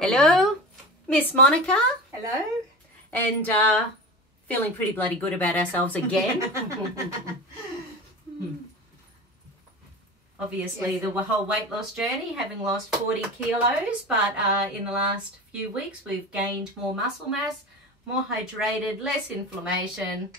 Hello, Miss Monica. Hello. And feeling pretty bloody good about ourselves again. Obviously, yes, the whole weight loss journey, having lost 40 kilos, but in the last few weeks we've gained more muscle mass, more hydrated, less inflammation.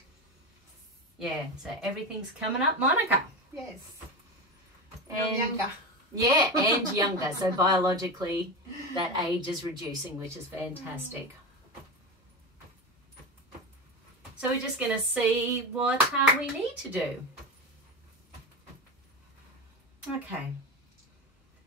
Yeah, so everything's coming up, Monica. Yes. And younger. Yeah, and younger. So biologically, that age is reducing, which is fantastic. So we're just going to see what we need to do. Okay.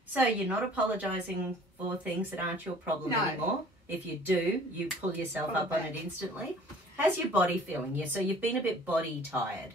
So you're not apologising for things that aren't your problem anymore. If you do, you pull yourself up on it instantly. How's your body feeling? Yeah, so you've been a bit body tired.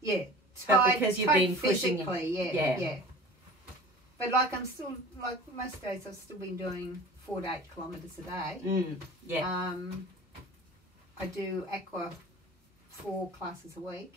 Yeah, but because you've been pushing, physically, yeah. But like I'm still, like most days, I've still been doing 4 to 8 kilometres a day. Yeah. I do aqua 4 classes a week.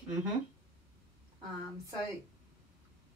So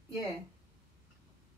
yeah,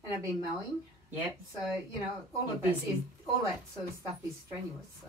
and I've been mowing. Yep. So you know, all that sort of stuff is strenuous. So.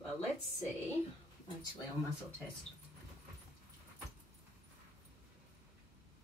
Well, let's see. Actually, I'll muscle test.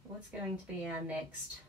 What's going to be our next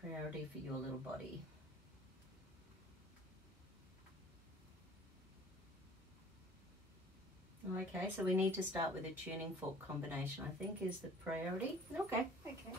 priority for your little body? Okay, so we need to start with a tuning fork combination, I think, is the priority. Okay. Okay.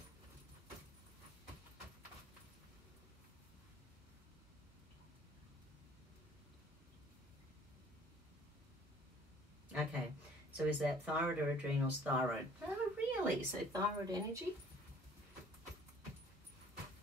Okay, so is that thyroid or adrenals? Thyroid. Oh, really? So thyroid energy.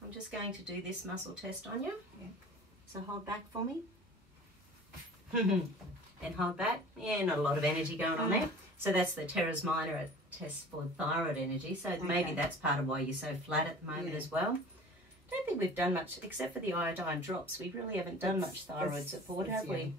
I'm just going to do this muscle test on you. Yeah. So hold back for me. And hold back. Yeah, not a lot of energy going on there. So that's the teres minor test for thyroid energy. So maybe that's part of why you're so flat at the moment as well. Don't think we've done much, except for the iodine drops. We really haven't done much thyroid support, have we?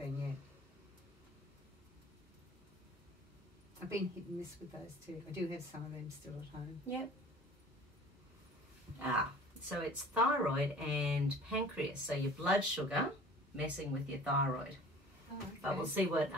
I've been hit and miss with those too. I do have some of them still at home. Yep. So it's thyroid and pancreas. So your blood sugar messing with your thyroid. Oh, okay. But we'll see what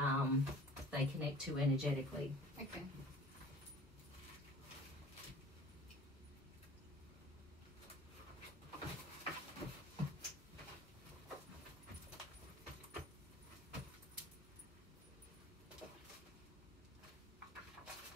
they connect to energetically. Okay.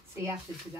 See, after today,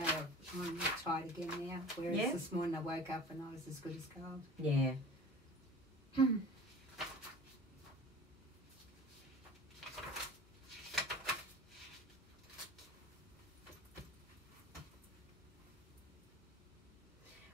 I'm tired again now. Whereas this morning I woke up and I was as good as gold. Yeah.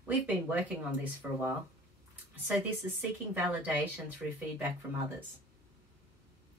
We've been working on this for a while. So this is seeking validation through feedback from others.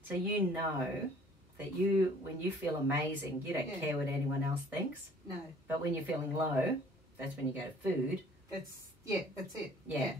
So you know that when you feel amazing, you don't care what anyone else thinks. No. But when you're feeling low, that's when you go to food. That's it. Yeah.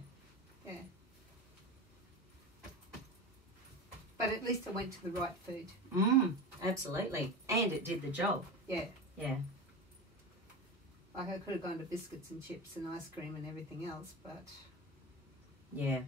But at least I went to the right food. Absolutely. And it did the job. Yeah. Yeah. Like I could have gone to biscuits and chips and ice cream and everything else, but... Yeah.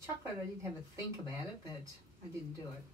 Chocolate, I did have a think about it, but I didn't do it.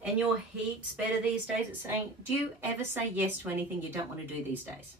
And you're heaps better these days at saying, do you ever say yes to anything you don't want to do these days?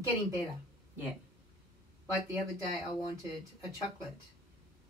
Getting better. Yeah. Like the other day I wanted a chocolate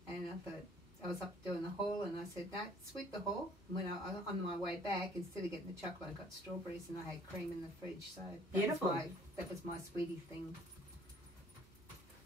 and I thought, I was up doing the haul and I said, no, sweep the haul. And when on my way back, instead of getting the chocolate, I got strawberries and I had cream in the fridge. So beautiful. That was my sweetie thing.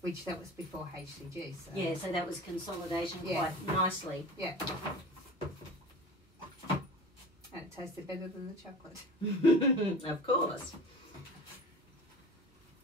Which that was before HCG. So. Yeah, so that was consolidation quite nicely. Yeah. And it tasted better than the chocolate. Of course.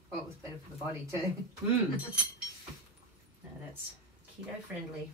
Well, it was better for the body too. No, that's keto friendly.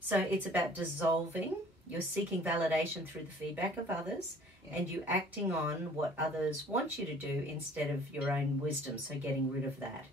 So it's about dissolving. You're seeking validation through the feedback of others and you acting on what others want you to do instead of your own wisdom. So getting rid of that.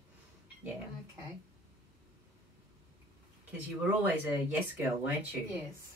Yeah. Okay. Because you were always a yes girl, weren't you? Yes.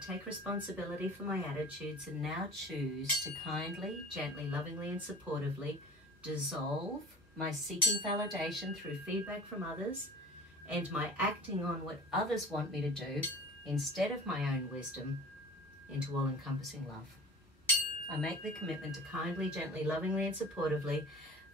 take responsibility for my attitudes and now choose to kindly, gently, lovingly and supportively dissolve my seeking validation through feedback from others and my acting on what others want me to do instead of my own wisdom into all-encompassing love. I make the commitment to kindly, gently, lovingly and supportively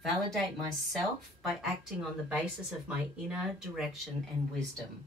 validate myself by acting on the basis of my inner direction and wisdom.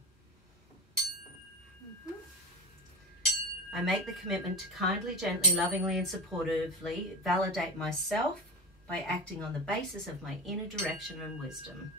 I make the commitment to kindly, gently, lovingly and supportively validate myself by acting on the basis of my inner direction and wisdom.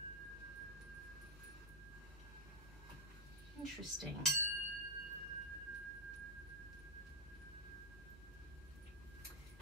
Interesting.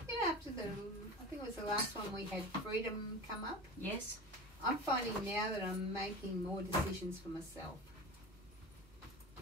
Yeah, after I think it was the last one we had freedom come up. Yes. I'm finding now that I'm making more decisions for myself.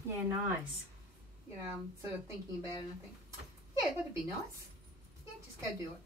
Yeah, nice. You know, I'm sort of thinking about it and I think, yeah, that'd be nice. Yeah, just go do it.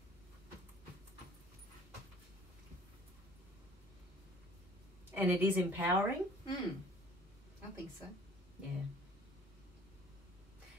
And it is empowering? I think so. Yeah.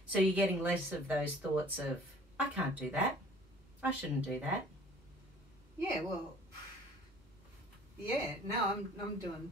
So you're getting less of those thoughts of, I can't do that. I shouldn't do that. Yeah, well, yeah, no, I'm doing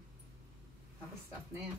other stuff now.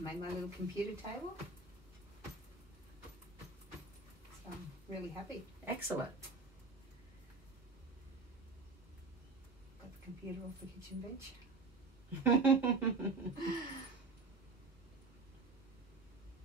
Made my little computer table. So I'm really happy. Excellent. Got the computer off the kitchen bench.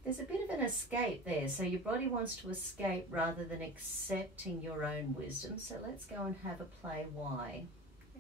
There's a bit of an escape there. So your body wants to escape rather than accepting your own wisdom. So let's go and have a play why.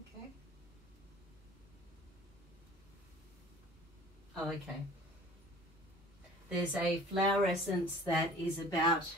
Okay. Oh, okay. There's a flower essence that is about,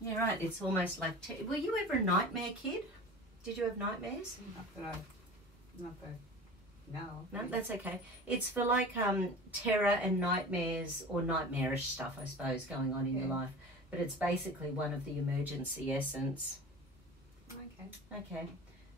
yeah, right, it's almost like, were you ever a nightmare kid? Did you have nightmares? No. No, that's okay. It's for like terror and nightmares or nightmarish stuff, I suppose, going on in your life. But it's basically one of the emergency essence. Okay. Okay.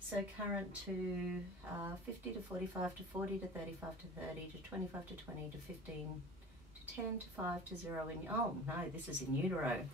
So current to 50 to 45 to 40 to 35 to 30 to 25 to 20 to 15 to 10 to 5 to 0 in... Oh, no, this is in utero.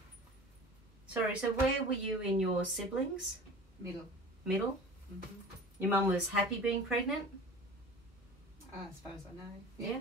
Sorry, so where were you in your siblings? Middle. Middle? Mm-hmm. Your mum was happy being pregnant? I suppose I know. Yeah.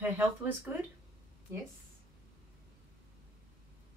Her health was good? Yes.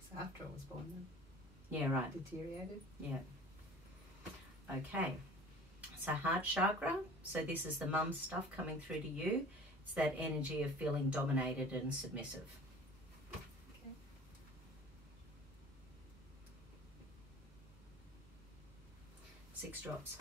So after I was born then. Yeah, right. Deteriorated. Yeah. Okay. So heart chakra. So this is the mum stuff coming through to you. It's that energy of feeling dominated and submissive. Okay. 6 drops.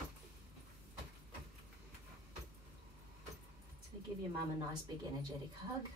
So give your mum a nice big energetic hug.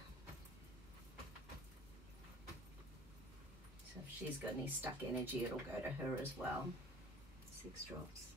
So if she's got any stuck energy, it'll go to her as well. 6 drops.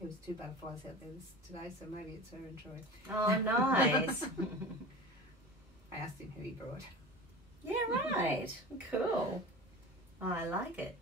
There was 2 butterflies out there today, so maybe it's her and Troy. Oh, nice. I asked him who he brought. Yeah, right. Cool. Oh, I like it.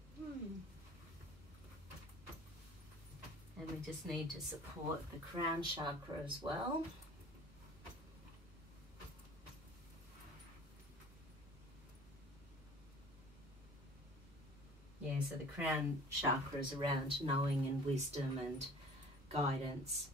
And we just need to support the crown chakra as well. Yeah, so the crown chakra is around knowing and wisdom and guidance.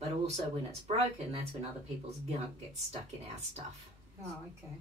But also when it's broken, that's when other people's gunk gets stuck in our stuff. Oh, okay.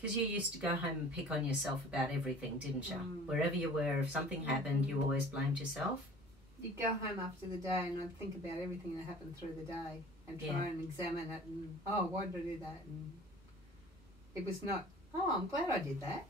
Because you used to go home and pick on yourself about everything, didn't you? Wherever you were, if something happened, you always blamed yourself. You'd go home after the day and I'd think about everything that happened through the day and try and examine it and, oh, why did I do that? And it was not, oh, I'm glad I did that.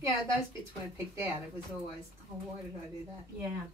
Yeah, those bits weren't picked out. It was always, oh, why did I do that? Yeah.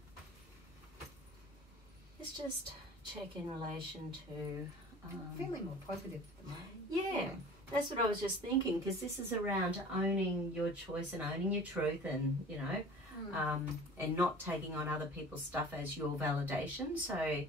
Let's just check in relation to... I'm feeling more positive at the moment. Yeah, that's what I was just thinking, because this is around owning your choice and owning your truth and, you know, and not taking on other people's stuff as your validation. So,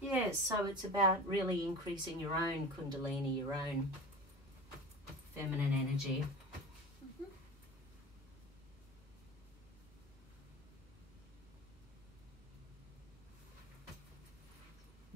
yeah, so it's about really increasing your own kundalini, your own feminine energy.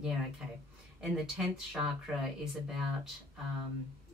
Yeah, okay. And the 10th chakra is about,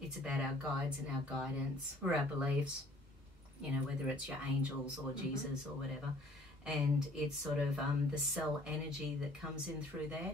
it's about our guides and our guidance or our beliefs, you know, whether it's your angels or Jesus or whatever. And it's sort of the cell energy that comes in through there.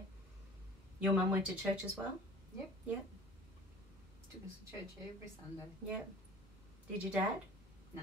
Your mum went to church as well? Yep. Yep. Took us to church every Sunday. Yep. Did your dad? No.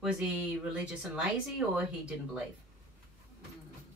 Was he religious and lazy, or he didn't believe?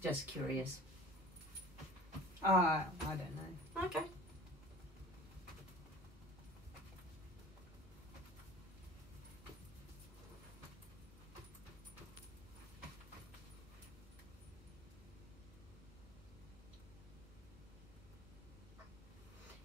Just curious. I don't know. Okay.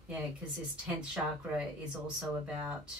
Yeah, because this 10th chakra is also about,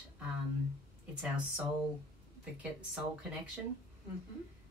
it's our soul, the soul connection.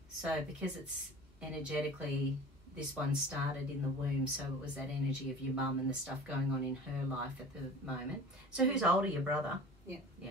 So because it's energetically, this one started in the womb, so it was that energy of your mum and the stuff going on in her life at the moment. So who's older, your brother? Yeah. Yeah.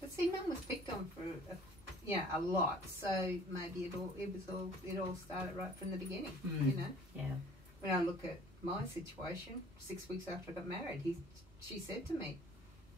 But see, mum was picked on for a lot, so maybe it all started right from the beginning, you know. Yeah. When I look at my situation, 6 weeks after I got married, she said to me,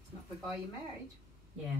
"It's not the guy you married." Yeah.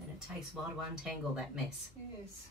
And it takes a while to untangle that mess. Yes.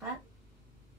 But,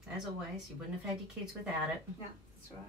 as always, you wouldn't have had your kids without it. No, that's right.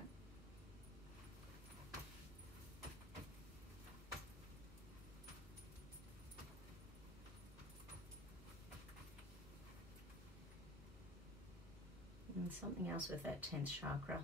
And something else with that 10th chakra.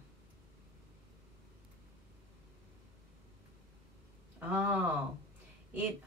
Oh, it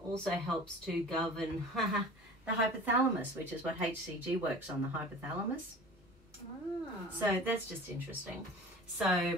also helps to govern the hypothalamus, which is what HCG works on, the hypothalamus. Ah. So that's just interesting. So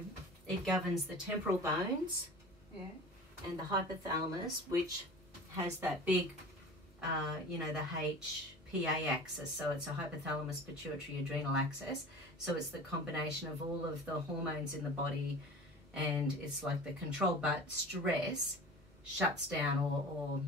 it governs the temporal bones and the hypothalamus, which has that big, you know, the HPA axis. So it's a hypothalamus pituitary adrenal axis. So it's the combination of all of the hormones in the body, and it's like the control, but stress shuts down or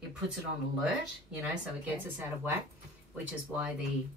it puts it on alert, you know, so it gets us out of whack, which is why you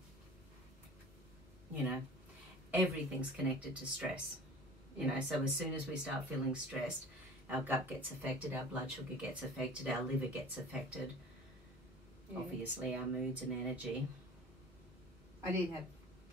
know, everything's connected to stress, you know, so as soon as we start feeling stressed, our gut gets affected, our blood sugar gets affected, our liver gets affected, obviously our moods and energy. I did have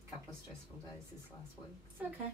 a couple of stressful days this last week. So. Okay.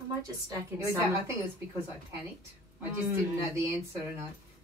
I might just stack in I think it was because I panicked. I just didn't know the answer and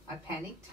I panicked.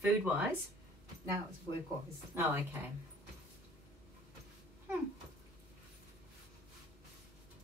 Food-wise? No, it was work-wise. Oh, okay.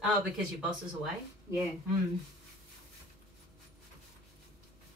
Oh, because your boss is away? Yeah. Mm.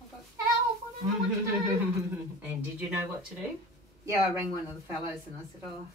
I thought, help, I don't know what to do. And did you know what to do? Yeah, I rang one of the fellows and I said, oh,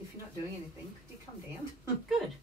if you're not doing anything, could you come down? Good.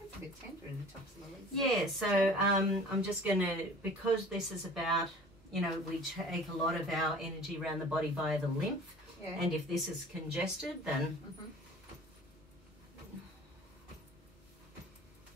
That's a bit tender in the tops of the leaves. Yeah, so I'm just going to, because this is about, you know, we take a lot of our energy around the body via the lymph, and if this is congested, then...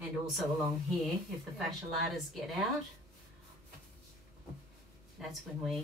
And also along here, if the fasciolatas get out, that's when we're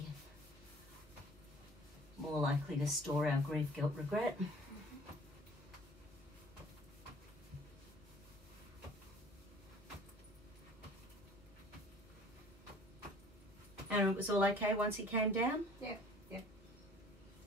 more likely to store our grief, guilt, regret. And it was all okay once he came down? Yeah, yeah.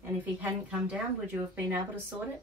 And if he hadn't come down, would you have been able to sort it?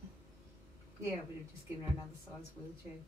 Yeah, we'd have just given her another size wheelchair.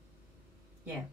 Yeah.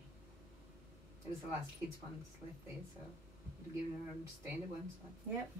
It was the last kids' one that's left there, so we'd have given her a standard one. So. Yep.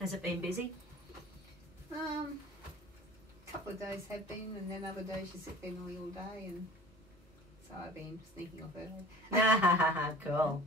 Has it been busy? A couple of days have been, and then other days she sit there nearly all day, and so I've been sneaking off early. Cool.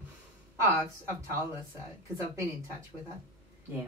Oh, I've told her so, because I've been in touch with her. Yeah.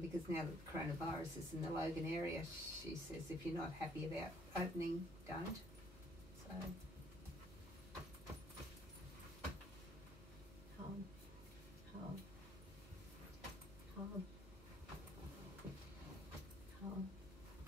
Because now that the coronavirus is in the Logan area, she says if you're not happy about opening, don't. So.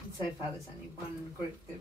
And so far there's only one group that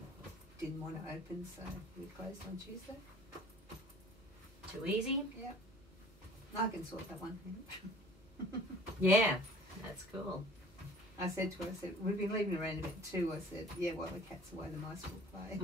didn't want to open, so we closed on Tuesday. Too easy? Yep. I can sort that one. Yeah, that's cool. I said to her, we've been leaving around about 2. I said, yeah, while the cat's away, the mice will play.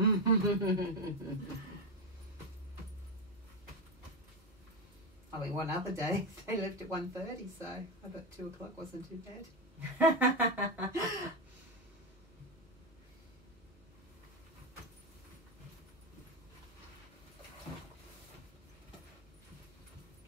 Only one other day, they left at 1:30, so I thought 2 o'clock wasn't too bad.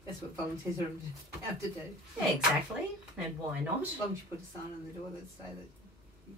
That's what volunteers are out to do. Yeah, exactly. And why not? As long as you put a sign on the door that say that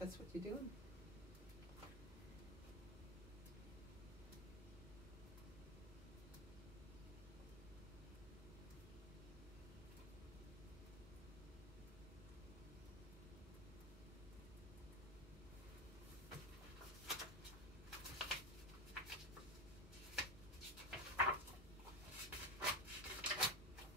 that's what you're doing.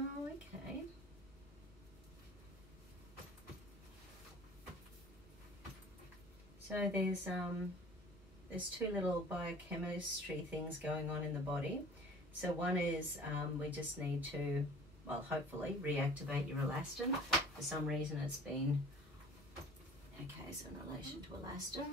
Oh, okay. So there's 2 little biochemistry things going on in the body. So one is we just need to, well, hopefully reactivate your elastin. For some reason it's been, okay, so in relation to elastin.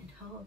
And hold.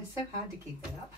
It's so hard to keep that up.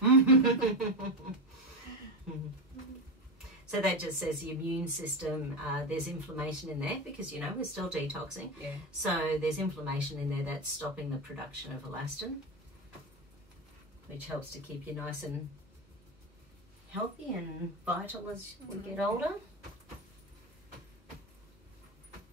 So that just says the immune system, there's inflammation in there because, you know, we're still detoxing. Yeah. So there's inflammation in there that's stopping the production of elastin, which helps to keep you nice and healthy and vital as we get older.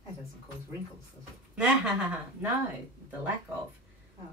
That doesn't cause wrinkles, does it? No, the lack of. Oh.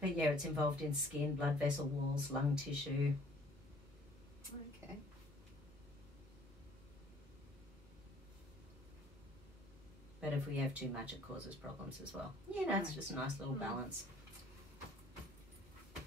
But yeah, it's involved in skin, blood vessel walls, lung tissue. Okay. But if we have too much, it causes problems as well. You know, it's just a nice little balance.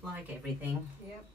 Like everything. Yep.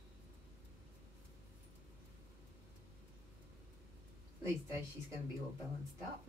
These days she's going to be all balanced up.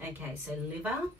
Okay, so liver.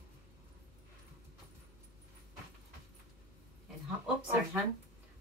And oops, sorry, hun.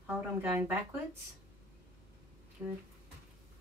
Hold, I'm going backwards. Good.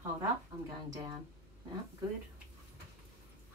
Hold up, I'm going down. Yeah, good.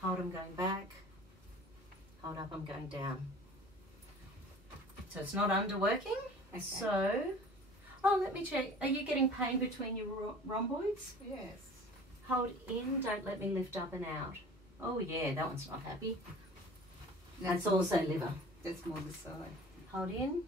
Hold, I'm going back. Hold up, I'm going down. So it's not underworking. Okay. So, oh, let me check. Are you getting pain between your rhomboids? Yes. Hold in, don't let me lift up and out. Oh yeah, that one's not happy. That's also liver. That's more the side. Hold in.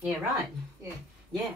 Yeah, right. Yeah. Yeah.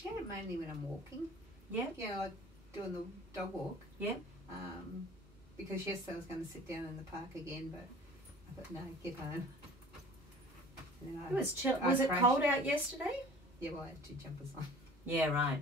Get it mainly when I'm walking. Yeah. Yeah, like doing the dog walk. Yeah. Because yesterday I was going to sit down in the park again, but I thought, no, get home. And then It was chill. I Was it crashed. cold out yesterday? Yeah, well, I had 2 jumpers on. Yeah, right.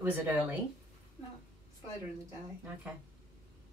Was it early? No, it's later in the day. Okay.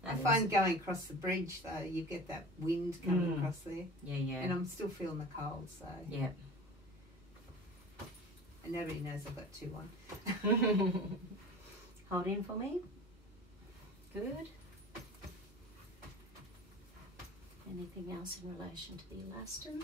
I find going across the bridge, though, you get that wind coming across there. Yeah, yeah. And I'm still feeling the cold, so. Yeah. And nobody knows I've got 2 on. Hold in for me. Good. Anything else in relation to the elastin?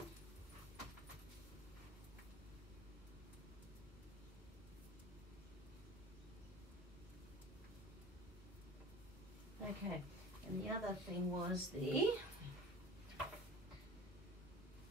Okay, and the other thing was the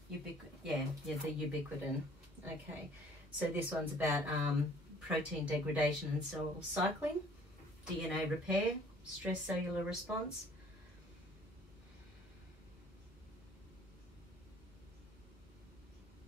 the ubiquitin. Okay, so this one's about protein degradation and cell cycling, DNA repair, stress cellular response.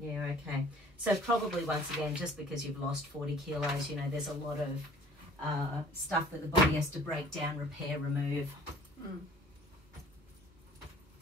Yeah, okay. So probably once again, just because you've lost 40 kilos, you know, there's a lot of stuff that the body has to break down, repair, remove.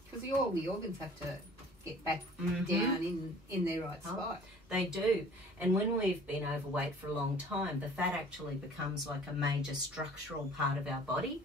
Because all the organs have to get back down in their right spot. They do. And when we've been overweight for a long time, the fat actually becomes like a major structural part of our body.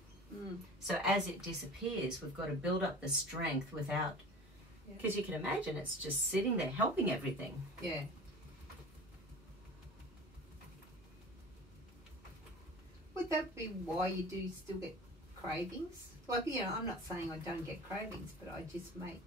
So as it disappears, we've got to build up the strength without, because you can imagine it's just sitting there helping everything. Yeah. Would that be why you do still get cravings? Like, you know, I'm not saying I don't get cravings, but I just make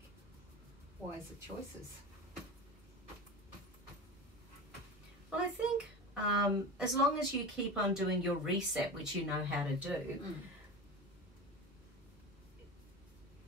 wiser choices. Well, I think as long as you keep on doing your reset, which you know how to do,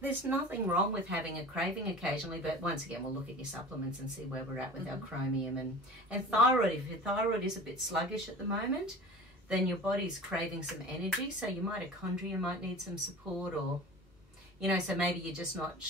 there's nothing wrong with having a craving occasionally, but once again, we'll look at your supplements and see where we're at with our chromium and thyroid. If your thyroid is a bit sluggish at the moment, then your body's craving some energy, so your mitochondria might need some support, or, you know, so maybe you're just not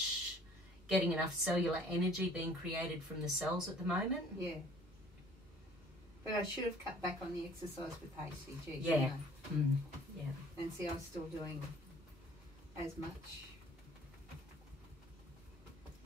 getting enough cellular energy being created from the cells at the moment. Yeah. But I should have cut back on the exercise with HCG. Yeah. Yeah. And see, I'm still doing as much.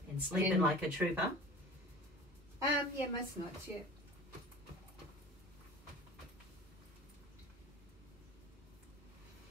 And sleeping like a trooper. Yeah, most nights, yeah.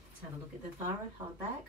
Let's have a look at the thyroid. Hold back.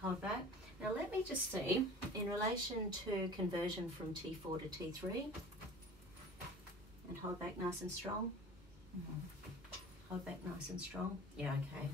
Hold back. Now let me just see, in relation to conversion from T4 to T3, and hold back nice and strong. Hold back nice and strong. Yeah, okay.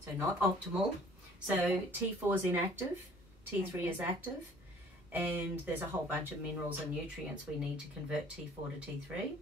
So not optimal. So T4 is inactive, T3 is active, and there's a whole bunch of minerals and nutrients we need to convert T4 to T3.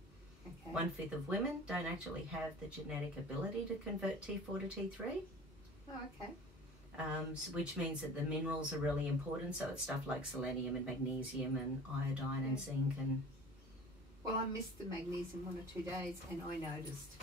Okay. 1/5 of women don't actually have the genetic ability to convert T4 to T3. Oh, okay. So which means that the minerals are really important. So it's stuff like selenium and magnesium and iodine and zinc and... Well, I missed the magnesium 1 or 2 days, and I noticed.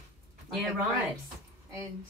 Yeah, right. Cramps, and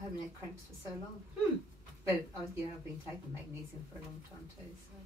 I haven't had cramps for so long. But I've been taking magnesium for a long time too. So,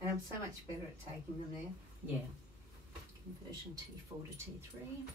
and I'm so much better at taking them now. Yeah. Conversion T4 to T3.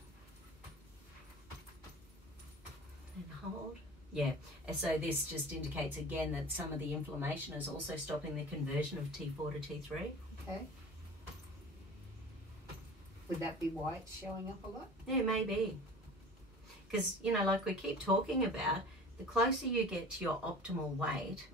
And hold. Yeah, so this just indicates again that some of the inflammation is also stopping the conversion of T4 to T3. Okay. Would that be why it's showing up a lot? Yeah, maybe. Because, you know, like we keep talking about, the closer you get to your optimal weight,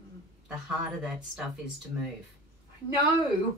the harder that stuff is to move. No.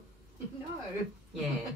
No. Yeah.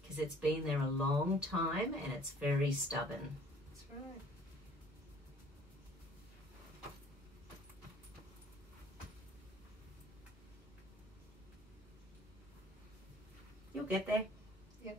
Because it's been there a long time and it's very stubborn. That's right. You'll get there. Yep.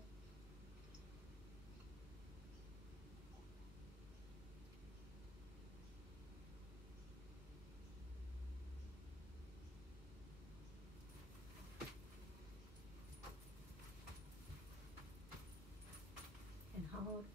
And hold.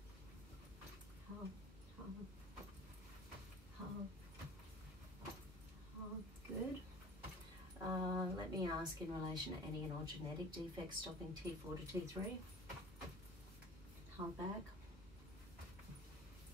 Hold. Hold. Hold. Hold. Good. Let me ask in relation to any and all genetic defects stopping T4 to T3. Hold back.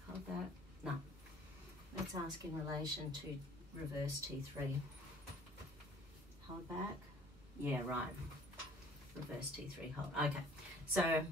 Hold back. No. Let's ask in relation to reverse T3. Hold back. Yeah, right. Reverse T3, hold. Okay, so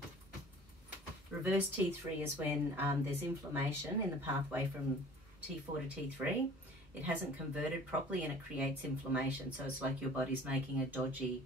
reverse T3 is when there's inflammation in the pathway from T4 to T3. It hasn't converted properly and it creates inflammation. So it's like your body's making a dodgy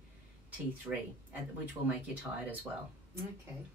T3, which will make you tired as well. Okay.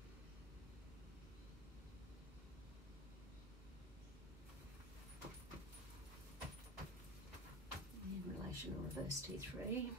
In relation to reverse T3.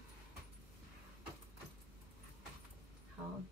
Hold.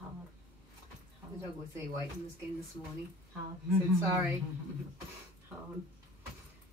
Hold. The dog was there waiting again this morning. Hold. Said sorry. Hold.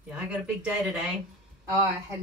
Yeah, I got a big day today. Oh, I had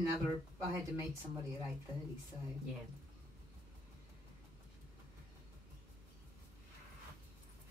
to meet somebody at 8:30, so. Yeah.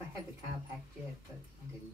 I had the car packed yet, but I didn't.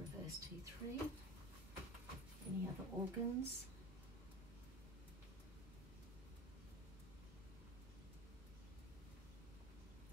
Reverse T3. Any other organs?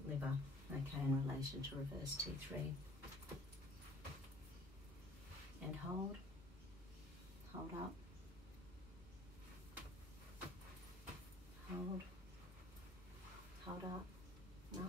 Liver. Okay, in relation to reverse T3. And hold. Hold up. Hold. Hold up. No.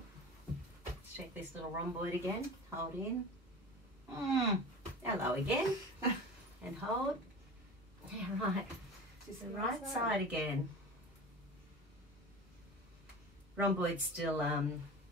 Let's check this little rhomboid again. Hold in. Hello again. And hold. Yeah, right. Just the right side again. Rhomboid's still,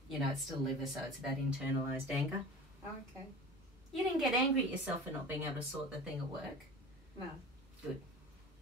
it's still liver, so it's about internalized anger. Okay. You didn't get angry at yourself for not being able to sort the thing at work? No. Good.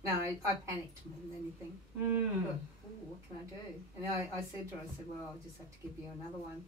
No, I panicked more than anything. Thought, what can I do? And I said to her, well, I'll just have to give you another one.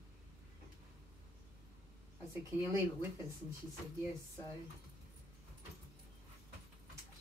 I said, can you leave it with us? And she said, yes. So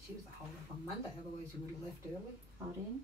she was a hold up on Monday, otherwise you would have left early. Hold in.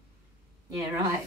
Yeah, right.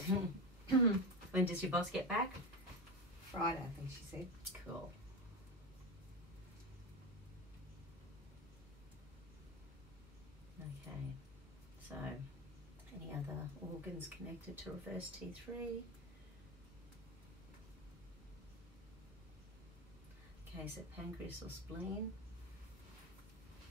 When does your boss get back? Friday, I think she said. Cool. Okay. So, any other organs connected to reverse T3? Okay, so pancreas or spleen.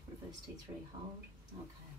Reverse T3, hold. Okay.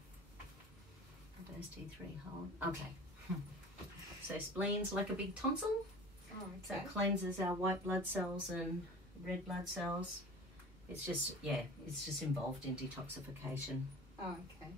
Reverse T3, hold. Okay. So spleen's like a big tonsil. Oh, okay. So it cleanses our white blood cells and red blood cells. It's just, it's just involved in detoxification. Oh, okay.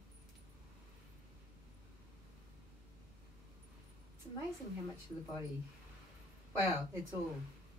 It's amazing how much of the body, well, it's all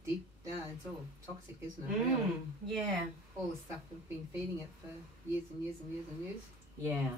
deep down, it's all toxic, isn't it? Really? Yeah. All the stuff we've been feeding it for years and years and years and years. Yeah.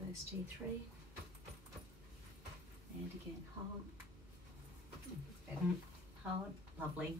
Reverse T3. And again, hold. Hold. Lovely.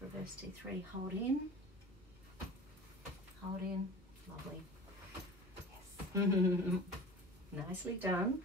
Reverse T3, hold in. Hold in. Lovely. Yes. Nicely done.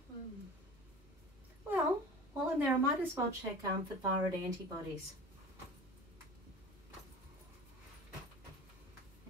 Well, while I'm there, I might as well check for thyroid antibodies.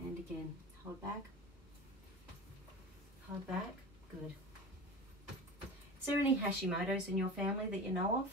And again, hold back. Hold back. Good. Is there any Hashimoto's in your family that you know of?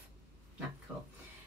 No, cool.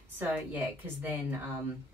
So, yeah, because then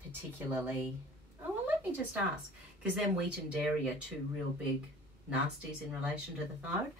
particularly... Oh, well, let me just ask. Because then wheat and dairy are two real big nasties in relation to the thyroid.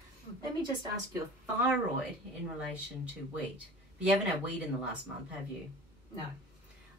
Let me just ask your thyroid in relation to wheat. You haven't had wheat in the last month, have you? No.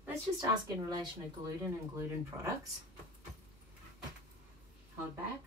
Let's just ask in relation to gluten and gluten products. Hold back.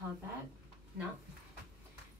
Hold back. No.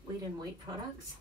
Wheat and wheat products.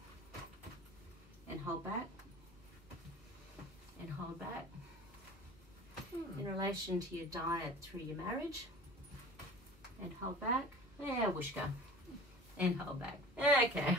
And hold back. And hold back. in relation to your diet through your marriage. And hold back. Yeah, whooshka. And hold back. Okay.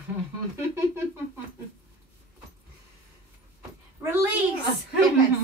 Release. Yes.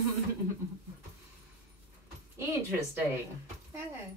Interesting. Yeah.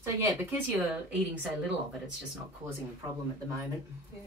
So yeah, because you're eating so little of it, it's just not causing a problem at the moment. Yeah.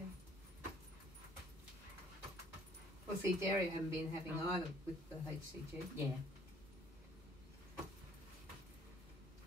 Well, see, dairy I haven't been having either with the HCG. Yeah.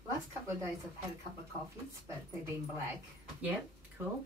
Last couple of days I've had a couple of coffees, but they've been black. Yep, cool.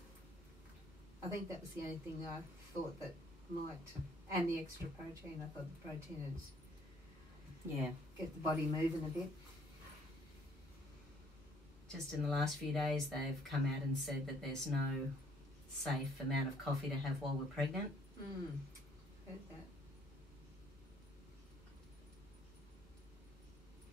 I think that was the only thing I thought that might, and the extra protein. I thought the protein would get the body moving a bit. Just in the last few days, they've come out and said that there's no safe amount of coffee to have while we're pregnant. Heard that.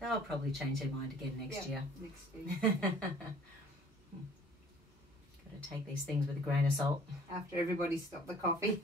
They'll probably change their mind again next year. Next year. Got to take these things with a grain of salt. After everybody stopped the coffee.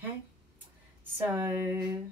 Okay, so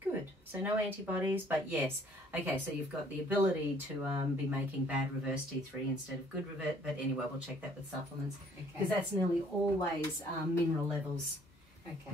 good. So no antibodies, but yes. Okay, so you've got the ability to be making bad reverse T3 instead of good reverse. But anyway, we'll check that with supplements because that's nearly always mineral levels,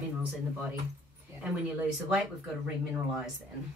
minerals in the body. Yeah. And when you lose the weight, we've got to remineralize then.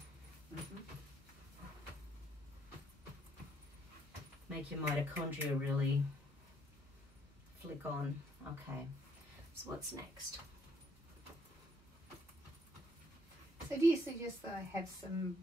Make your mitochondria really flick on. Okay, so what's next? So do you suggest that I have some,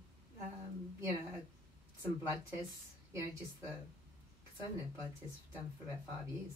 some blood tests, just because I haven't had blood tests done for about 5 years.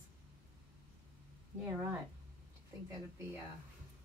Yeah, right. Do you think that would be...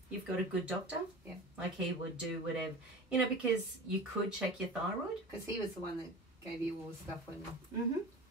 You've got a good doctor? Yeah. Like he would do whatever, because you could check your thyroid. Because he was the one that gave you all the stuff when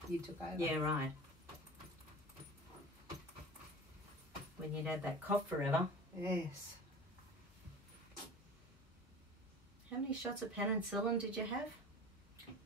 you took over. Yeah, right. When you'd had that cough forever. Yes. How many shots of penicillin did you have?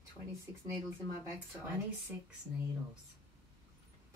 26 needles in my backside. 26 needles.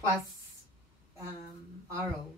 Plus oral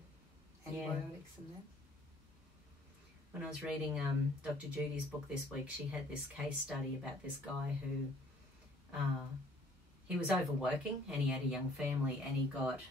antibiotics and that. When I was reading Dr. Judy's book this week, she had this case study about this guy who, he was overworking and he had a young family and he got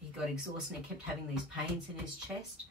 exhausted and he kept having these pains in his chest.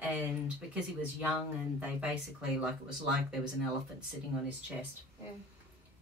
And because he was young and they basically, it was like there was an elephant sitting on his chest. Yeah.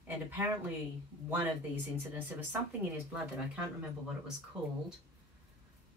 And apparently one of these incidents, there was something in his blood that I can't remember what it was called.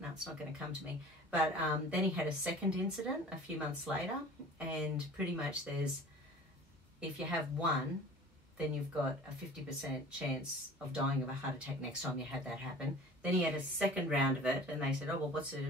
No, it's not going to come to me. But then he had a second incident a few months later. And pretty much if you have one, then you've got a 50% chance of dying of a heart attack next time you had that happen. Then he had a second round of it and they said, oh, well, what's the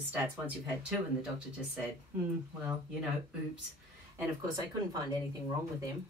stats once you've had two? And the doctor just said, oops. And of course, I couldn't find anything wrong with him.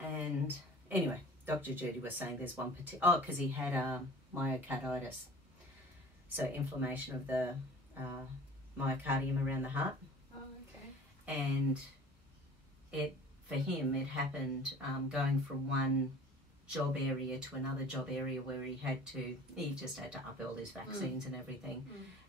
And anyway, Dr. Judy was saying there's one particular, because he had myocarditis. So inflammation of the myocardium around the heart. Oh, okay. And for him, it happened going from one job area to another job area where he just had to up all his vaccines and everything.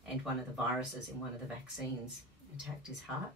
And one of the viruses in one of the vaccines attacked his heart.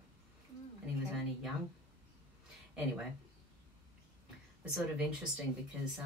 And he was only young. Anyway, it was sort of interesting because,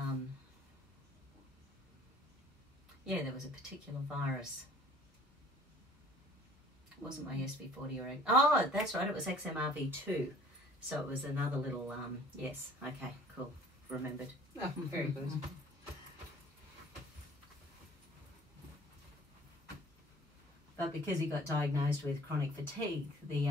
there was a particular virus. It wasn't my SV40 or... Oh, that's right, it was XMRV2. So it was another little, yes, okay, cool. Remembered. Oh, very good. But because he got diagnosed with chronic fatigue, the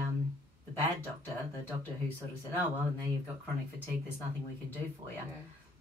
bad doctor, the doctor who sort of said, oh, well, now you've got chronic fatigue, there's nothing we can do for you,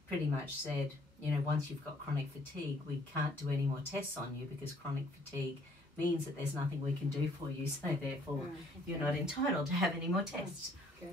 pretty much said, once you've got chronic fatigue, we can't do any more tests on you because chronic fatigue means that there's nothing we can do for you, so therefore you're not entitled to have any more tests. Okay.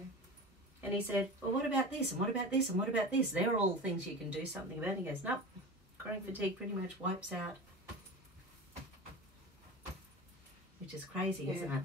And he said, well, what about this? And what about this? And what about this? They're all things you can do something about. And he goes, nope, chronic fatigue pretty much wipes out. Which is crazy, isn't it?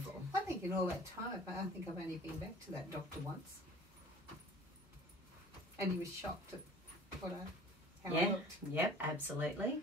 beautiful. I think in all that time, I think I've only been back to that doctor once. And he was shocked at how I looked. Yep, absolutely.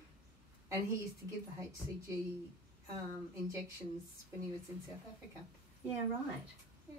And he used to give the HCG injections when he was in South Africa. Yeah, right. Yeah.